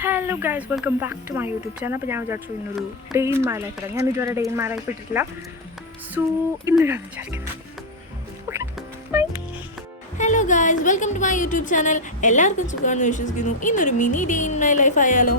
Hello guys, welcome back to my YouTube channel. അപ്പോൾ ഞാൻ വിചാരിച്ചു ഇന്നൊരു ഡേ ഇൻ മൈ ലൈഫ് ഇടാം. ഞാൻ ഇതുവരെ ഡേ ഇൻ മൈ ലൈഫ് ഇട്ടിട്ടില്ല. സോ ഇന്നിടാന്ന് വിചാരിക്കുന്നത്. Okay, bye. Hello guys, welcome to my YouTube channel. എല്ലാവർക്കും സുഖമാണെന്ന് വിശ്വസിക്കുന്നു. ഇന്നൊരു mini day in my life ആയാലോ.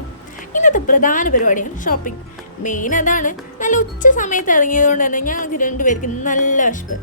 ഇന്നത്തെ പ്രധാന പരിപാടിയാണ് ഷോപ്പിംഗ്. മെയിൻ അതാണ്. നല്ല ഉച്ച സമയത്ത് ഇറങ്ങിയതുകൊണ്ട് തന്നെ ഞങ്ങൾക്ക് രണ്ടുപേർക്ക് നല്ല വിശപ്പ്.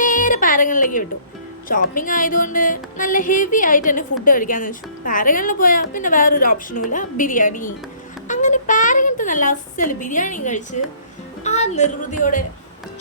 നേരെ പാരഗണിലേക്ക് വിട്ടു. ഷോപ്പിംഗ് ആയതുകൊണ്ട് നല്ല ഹെവി ആയിട്ട് തന്നെ ഫുഡ് കഴിക്കാമെന്ന് വെച്ചു. പാരഗണിൽ പോയാൽ പിന്നെ വേറൊരു ഓപ്ഷനും ഇല്ല, ബിരിയാണി. അങ്ങനെ പാരഗണത്തെ നല്ല അസൽ ബിരിയാണി കഴിച്ച് ആ നിർവൃതിയോടെ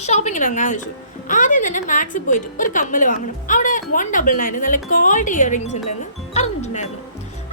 ഷോപ്പിങ്ങിന് ഇറങ്ങാമെന്ന് വെച്ചു. ആദ്യം തന്നെ മാക്സിൽ പോയിട്ട് ഒരു കമ്മൽ വാങ്ങണം. അവിടെ 199 നല്ല ക്വാളിറ്റി ഇയറിങ്സ് ഉണ്ടെന്ന് അറിഞ്ഞിട്ടുണ്ടായിരുന്നു.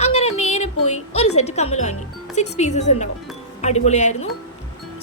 അങ്ങനെ നേരെ പോയി ഒരു സെറ്റ് കമ്മൽ വാങ്ങി. 6 പീസസ് ഉണ്ടാവും. അടിപൊളിയായിരുന്നു,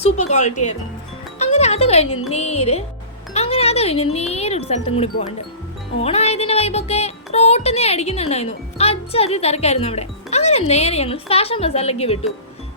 സൂപ്പർ ക്വാളിറ്റി ആയിരുന്നു. അങ്ങനെ അത് കഴിഞ്ഞ് നേരെ ഒരു സ്ഥലത്തും കൂടി പോകാണ്ട്. ഓണായതിൻ്റെ വൈബൊക്കെ റോട്ടിനെ അടിക്കുന്നുണ്ടായിരുന്നു. അജ്ജാതി തിരക്കായിരുന്നു അവിടെ. അങ്ങനെ നേരെ ഞങ്ങൾ ഫാഷൻ ബസാറിലേക്ക് വിട്ടു.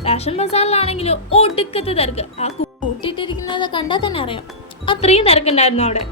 ഫാഷൻ ബസാറിലാണെങ്കിലും ഒടുക്കത്തെ തിരക്ക്. ആ കൂട്ടിയിട്ടിരിക്കുന്നത് കണ്ടാൽ തന്നെ അറിയാം, അത്രയും തിരക്കുണ്ടായിരുന്നു അവിടെ.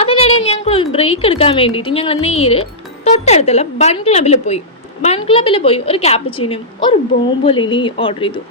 അതിനിടയിൽ ഞങ്ങൾക്ക് ഒരു ബ്രേക്ക് എടുക്കാൻ വേണ്ടിയിട്ട് ഞങ്ങൾ നേരെ തൊട്ടടുത്തുള്ള ബൺ ക്ലബിൽ പോയി ഒരു ക്യാപ്പച്ചീനും ഒരു ബോംബോലിനെയും ഓർഡർ ചെയ്തു.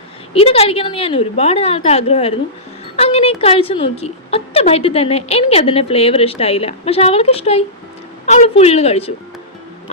ഇത് കഴിക്കണമെന്ന് ഞാൻ ഒരുപാട് നാളത്തെ ആഗ്രഹമായിരുന്നു. അങ്ങനെ കഴിച്ചു നോക്കി. ഒറ്റ ബൈറ്റിൽ തന്നെ എനിക്ക് അതിൻ്റെ ഫ്ലേവർ ഇഷ്ടമായില്ല, പക്ഷെ അവൾക്ക് ഇഷ്ടമായി. അവൾ ഫുള്ള് കഴിച്ചു.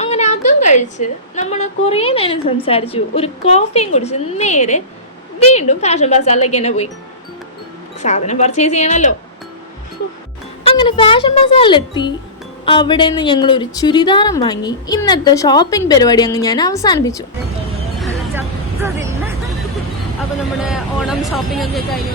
അങ്ങനെ അതും കഴിച്ച് നമ്മൾ കുറേ നേരം സംസാരിച്ചു. ഒരു കോഫിയും കുടിച്ച് നേരെ വീണ്ടും ഫാഷൻ ബസാറിലേക്ക് തന്നെ പോയി. സാധനം പർച്ചേസ് ചെയ്യണമല്ലോ. അങ്ങനെ ഫാഷൻ ബസാറിലെത്തി. അവിടെ നിന്ന് ഞങ്ങൾ ഒരു ചുരിദാറും വാങ്ങി. ഇന്നത്തെ ഷോപ്പിംഗ് പരിപാടി അങ്ങ് ഞാൻ അവസാനിപ്പിച്ചു. അപ്പോൾ നമ്മുടെ ഓണം ഷോപ്പിംഗ് ഒക്കെ കഴിഞ്ഞു.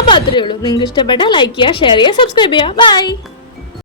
അപ്പോൾ അത്രയേ ഉള്ളൂ. നിങ്ങൾക്ക് ഇഷ്ടപ്പെട്ടാൽ ലൈക്ക് ചെയ്യുക, ഷെയർ ചെയ്യുക, സബ്സ്ക്രൈബ് ചെയ്യുക. ബൈ.